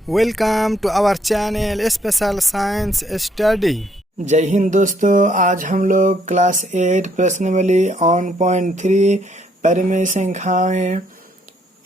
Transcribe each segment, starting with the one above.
Welcome to our channel special science study. जय हिंद दोस्तों, आज हम लोग क्लास 8 प्रश्नावली ऑन पॉइंट 3 परिमेय संख्याएं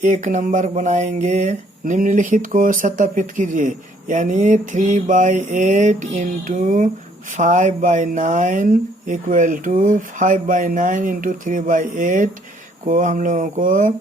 एक नंबर बनाएंगे। निम्नलिखित को सत्यापित कीजिए, यानी 3/8 इंटू 5/9 इक्वल टू 5/9 इंटू 3/8 को हम लोगों को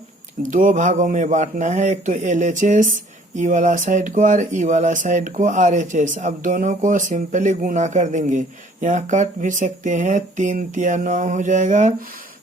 दो भागों में बांटना है। एक तो LHS ई वाला साइड को और ई वाला साइड को RHS। अब दोनों को सिंपली गुना कर देंगे, यहाँ कट भी सकते हैं। 3 तिया 9 हो जाएगा,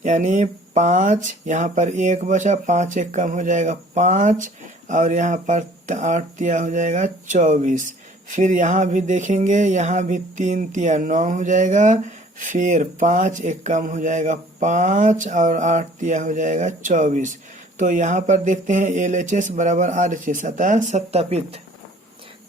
यानी 5। यहाँ पर 1 बचा, 5 1 कम हो जाएगा 5, और यहाँ पर 8 तिया हो जाएगा 24। फिर यहाँ भी देखेंगे, यहाँ भी 3 तिया 9 हो जाएगा, फिर 5 1 कम हो जाएगा 5, और 8 तिया हो जाएगा 24। तो यहाँ पर देखते हैं LHS बराबर RHS, अतः सत्यापित,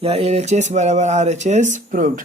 या LHS बराबर RHS प्रूव्ड।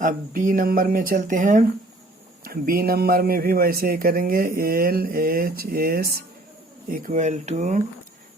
अब बी नंबर में चलते हैं। बी नंबर में भी वैसे ही करेंगे, LHS इक्वल टू,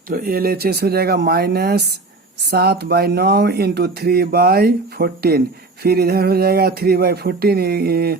तो LHS हो जाएगा -7/9 इंटू 3/14। फिर इधर हो जाएगा 3/14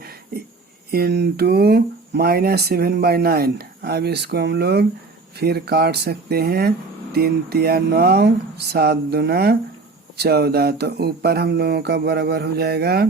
इंटू -7/9। अब इसको हम लोग फिर काट सकते हैं। 3 तिया 9, 7 दूना 14। तो ऊपर हम लोगों का बराबर हो जाएगा,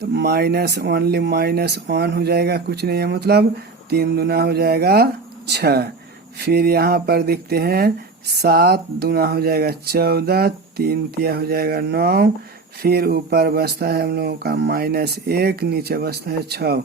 तो -1 हो जाएगा, कुछ नहीं है मतलब। 3 दूना हो जाएगा 6। फिर यहाँ पर देखते हैं 7 दूना हो जाएगा 14, 3 तिया हो जाएगा 9। फिर ऊपर बचता है हम लोगों का -1, नीचे बचता है 6।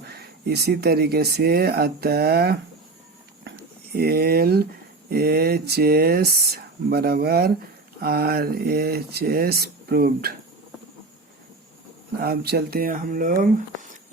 इसी तरीके से अतः LHS बराबर RHS प्रूव्ड। अब चलते हैं हम लोग,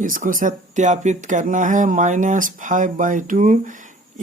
इसको सत्यापित करना है। -5/2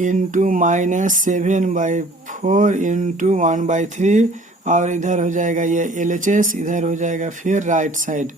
इंटू -7/4 इंटू 1/3, और इधर हो जाएगा ये LHS, इधर हो जाएगा फिर राइट साइड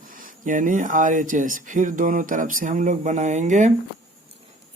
यानी RHS। फिर दोनों तरफ से हम लोग बनाएंगे।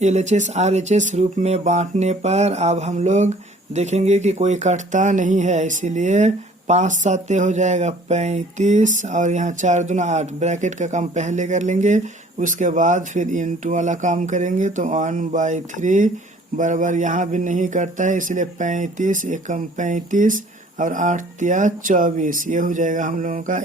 LHS RHS रूप में बांटने पर अब हम लोग देखेंगे कि कोई कटता नहीं है, इसीलिए 5 7 हो जाएगा 35, और यहाँ 4 दूना 8। ब्रैकेट का काम पहले कर लेंगे, उसके बाद फिर इंटू वाला काम करेंगे। तो 1/3 बराबर, यहाँ भी नहीं कटता है, इसलिए 35 एकम 35, और 8 तिया 24। ये हो जाएगा हम लोगों का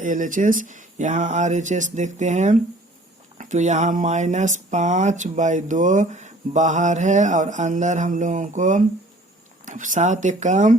LHS। यहाँ RHS देखते हैं, तो यहाँ -5/2 बाहर है, और अंदर हम लोगों को 7 एकम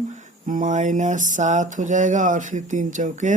-7 हो जाएगा, और फिर 3 चौके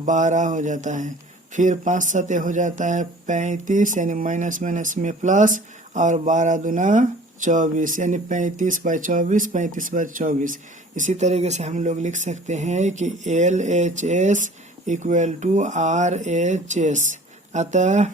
12 हो जाता है। फिर 5 7 हो जाता है 35, यानी माइनस में प्लस, और 12 दूना 24, यानी 35/24, 35/24। इसी तरीके से हम लोग लिख सकते हैं कि LHS इक्वल टू RHS, अतः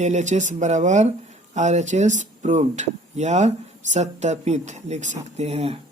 LHS बराबर RHS प्रूव्ड या सत्यापित लिख सकते हैं।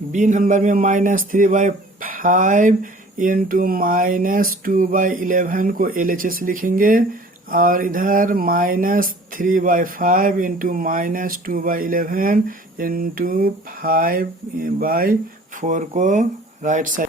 बी नंबर में -3/5 इंटू -2/11 को LHS लिखेंगे, और इधर -3/5 इंटू -2/11 इंटू 5/4 को राइट साइड।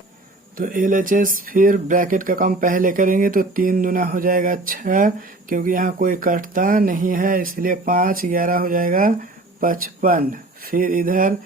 तो LHS फिर ब्रैकेट का काम पहले करेंगे, तो 3 दूना हो जाएगा 6, क्योंकि यहाँ कोई कटता नहीं है, इसलिए 5 11 हो जाएगा 55। फिर इधर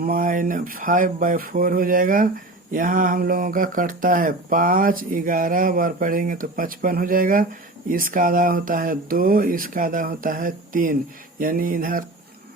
-5/4 हो जाएगा, यहाँ हम लोगों का कटता है 5 11 बार पढ़ेंगे तो 55 हो जाएगा। इसका आधा होता है 2, इसका आधा होता है 3, यानी इधर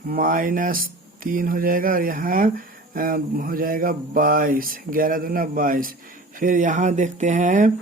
-3 हो जाएगा, और यहाँ हो जाएगा 22, 11 दूना 22। फिर यहाँ देखते हैं,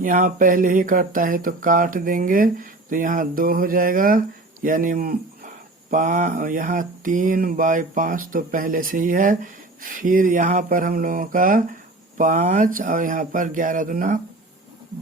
यहाँ पहले ही कटता है तो काट देंगे, तो यहाँ 2 हो जाएगा, यानी यहाँ 3/5 तो पहले से ही है। फिर यहाँ पर हम लोगों का 5, और यहाँ पर 11 दूना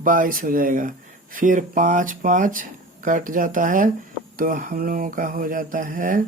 22 हो जाएगा। फिर 5 5 कट जाता है, तो हम लोगों का हो जाता है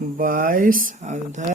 22, और उधर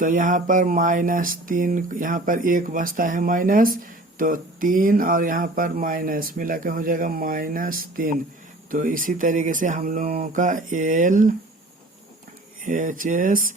तो यहाँ पर -3, यहाँ पर 1 बचता है माइनस, तो 3, और यहाँ पर माइनस मिला के हो जाएगा -3। तो इसी तरीके से हम लोगों का LHS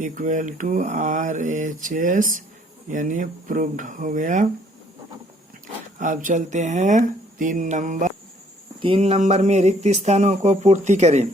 इक्वल टू RHS यानी प्रूव्ड हो गया। अब चलते हैं 3 नंबर में रिक्त स्थानों को पूर्ति करें।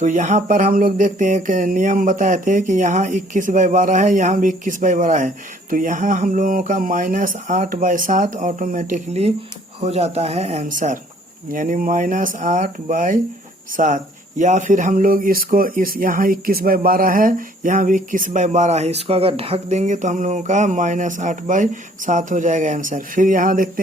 तो यहाँ पर हम लोग देखते हैं कि नियम बताए थे कि यहाँ 21/12 है, यहाँ भी 21/12 है। तो यहाँ हम लोगों का -8/7 ऑटोमेटिकली हो जाता है आंसर, यानी -8/7। या फिर हम लोग इसको यहाँ 21/12 है, यहाँ भी 21/12 है, इसको अगर ढक देंगे तो हम लोगों का -8/7 हो जाएगा आंसर। फिर यहाँ देखते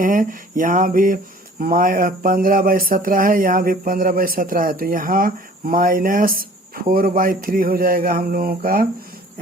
हैं, यहाँ भी 15/17 है, यहाँ भी 15/17 है, तो यहाँ -4/3 हो जाएगा हम लोगों का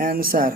आंसर।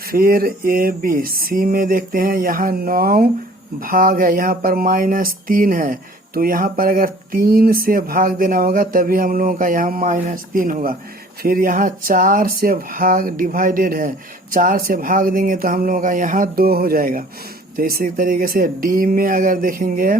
फिर ABC में देखते हैं, यहाँ 9 भाग है, यहाँ पर -3 है, तो यहाँ पर अगर 3 से भाग देना होगा तभी हम लोगों का यहाँ -3 होगा। फिर यहाँ 4 से भाग डिवाइडेड है, 4 से भाग देंगे तो हम लोगों का यहाँ 2 हो जाएगा। तो इसी तरीके से D में अगर देखेंगे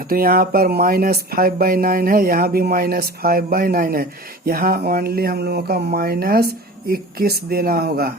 तो यहाँ पर -5/9 है, यहाँ भी -5/9 है, यहाँ ओनली हम लोगों का -21 देना होगा।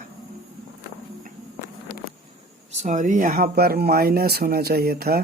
सॉरी, यहाँ पर माइनस होना चाहिए था,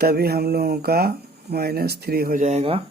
तभी हम लोगों का -3 हो जाएगा।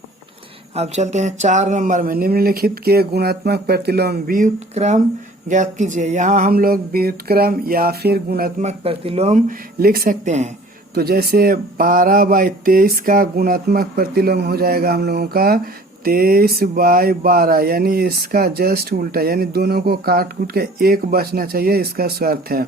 अब चलते हैं 4 नंबर में, निम्नलिखित के गुणात्मक प्रतिलोम व्युत्क्रम ज्ञात कीजिए। यहाँ हम लोग व्युत्क्रम या फिर गुणात्मक प्रतिलोम लिख सकते हैं। तो जैसे 12/23 का गुणात्मक प्रतिलोम हो जाएगा हम लोगों का 23/12, यानी इसका जस्ट उल्टा, यानी दोनों को काट कूट के एक बचना चाहिए, इसका शर्त है।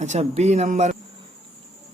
अच्छा, बी नंबर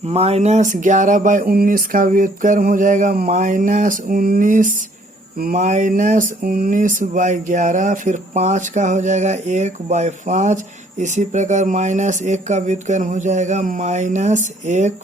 -11/19 का व्युत्क्रम हो जाएगा -19/11, फिर 5 का हो जाएगा 1/5। इसी प्रकार -1 का व्युत्क्रम हो जाएगा -1,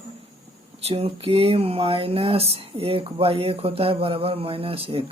चूंकि -1/1 होता है बराबर -1।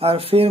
और फिर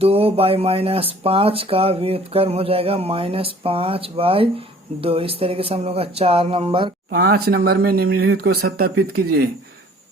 2/-5 का व्युत्क्रम हो जाएगा -5/2। इस तरीके से हम लोग का 4 नंबर। 5 नंबर में निम्नलिखित को सत्यापित कीजिए।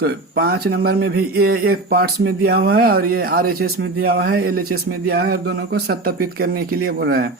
तो 5 नंबर में भी ये एक पार्ट्स में दिया हुआ है और ये RHS में दिया हुआ है, LHS में दिया है, और दोनों को सत्यापित करने के लिए बोल रहा है।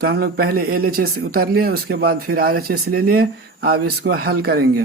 तो हम लोग पहले LHS उतार लिए, उसके बाद फिर RHS ले लिए। अब इसको हल करेंगे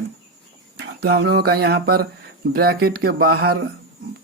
तो हम लोगों का यहाँ पर ब्रैकेट के बाहर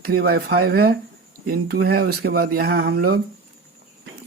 3/5 है, इंटू है, उसके बाद यहाँ हम लोग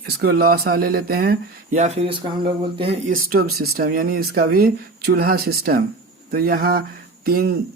इसको लॉसा ले लेते हैं, या फिर इसको हम लोग बोलते हैं स्टोव सिस्टम, यानी इसका भी चूल्हा सिस्टम। तो यहाँ 3,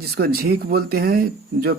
जिसको झीक बोलते हैं, जो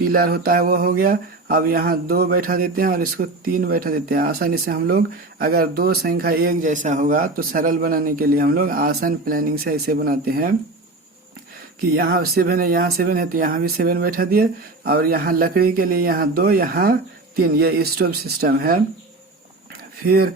पिलर होता है वो हो गया। अब यहाँ 2 बैठा देते हैं और इसको 3 बैठा देते हैं। आसानी से हम लोग, अगर 2 संख्या एक जैसा होगा तो सरल बनाने के लिए हम लोग आसान प्लानिंग से ऐसे बनाते हैं कि यहाँ 7 है, यहाँ 7 है, तो यहाँ भी 7 बैठा दिए, और यहाँ लकड़ी के लिए यहाँ 2, यहाँ 3, ये स्टोव सिस्टम है। फिर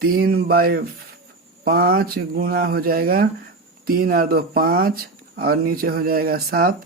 3/5 गुना हो जाएगा 3 और 2 5, और नीचे हो जाएगा 7।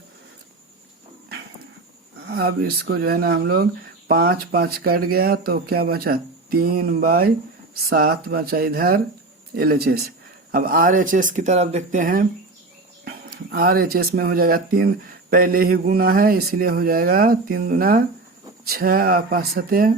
अब इसको जो है ना हम लोग 5 कट गया तो क्या बचा, 3/7 बचा इधर LHS। अब RHS की तरफ देखते हैं। RHS में हो जाएगा 3, पहले ही गुना है इसलिए हो जाएगा 3 दूना 6 और 5 सते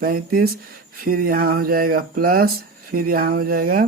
35। फिर यहाँ हो जाएगा प्लस, फिर यहाँ हो जाएगा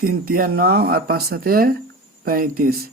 3 तिया 9 और 5 सते 35।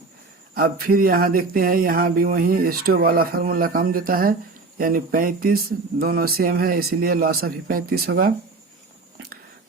अब फिर यहाँ देखते हैं, यहाँ भी वही स्टोव वाला फार्मूला काम देता है, यानी 35, दोनों सेम है इसलिए लॉसा भी 35 होगा।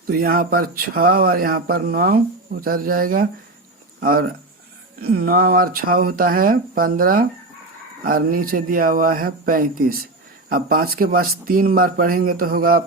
तो यहाँ पर 6 और यहाँ पर 9 उतर जाएगा, और 9 और 6 होता है 15, और नीचे दिया हुआ है 35। अब 5 के पास 3 बार पढ़ेंगे तो होगा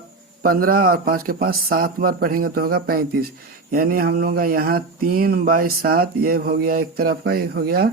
15, और 5 के पास 7 बार पढ़ेंगे तो होगा 35, यानी हम लोग का यहाँ 3/7 ये हो गया एक तरफ का, एक हो गया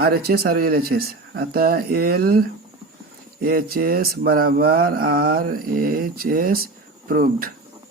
RHS और LHS। अतः LHS बराबर RHS प्रूव्ड,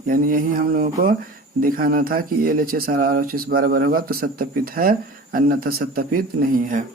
यानी यही हम लोगों को दिखाना था कि LHS और RHS बराबर होगा तो सत्यापित है, अन्यथा सत्यापित नहीं है।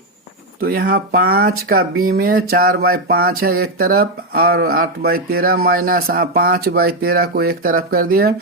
तो यहाँ 5 का B में 4/5 है एक तरफ, और 8/13 माइनस 5/13 को एक तरफ कर दिया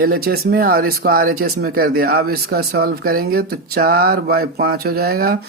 LHS में, और इसको RHS में कर दिया। अब इसका सॉल्व करेंगे तो 4/5 हो जाएगा,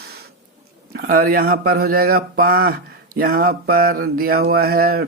और यहाँ पर हो जाएगा 5, यहाँ पर दिया हुआ है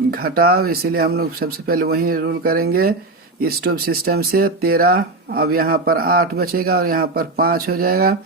घटाव, इसीलिए हम लोग सबसे पहले वही रूल करेंगे स्टोव सिस्टम से 13, अब यहाँ पर 8 बचेगा और यहाँ पर 5 हो जाएगा।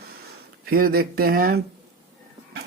फिर देखते हैं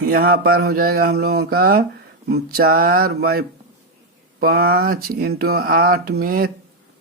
यहाँ पर हो जाएगा हम लोगों का 4/5 इंटू 8 में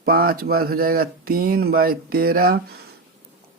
5 बार हो जाएगा 3/13,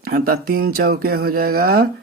अतः 3 चौके हो जाएगा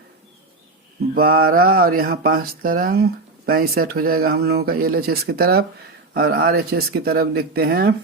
12 और यहाँ 5 तरंग 65 हो जाएगा हम लोगों का LHS की तरफ। और RHS की तरफ देखते हैं,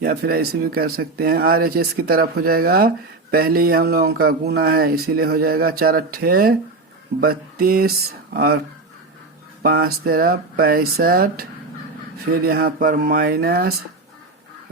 या फिर ऐसे भी कर सकते हैं। RHS की तरफ हो जाएगा, पहले ही हम लोगों का गुना है इसीलिए हो जाएगा 4 8 32 और 5 13 65, फिर यहाँ पर माइनस,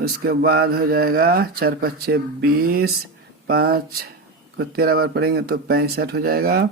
उसके बाद हो जाएगा 4 5 20, 5 को 13 बार पढ़ेंगे तो 65 हो जाएगा।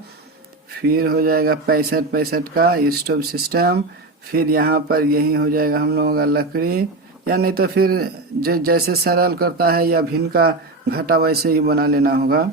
फिर हो जाएगा 65 का स्टोव सिस्टम। फिर यहाँ पर यही हो जाएगा हम लोगों का लकड़ी, या नहीं तो फिर जैसे सरल करता है या भिन्न का घटा वैसे ही बना लेना होगा।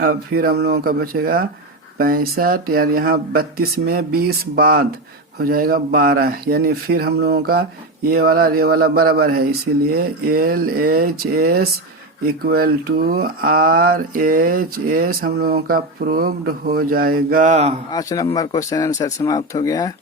अब फिर हम लोगों का बचेगा 65, यार यहाँ 32 में 20 बाद हो जाएगा 12, यानी फिर हम लोगों का ये वाला बराबर है, इसीलिए LHS इक्वल टू RHS हम लोगों का प्रूव्ड हो जाएगा। 5 नंबर क्वेश्चन आंसर समाप्त हो गया।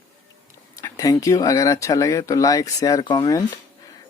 Thank you. अगर अच्छा लगे तो लाइक शेयर कमेंट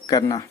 करना।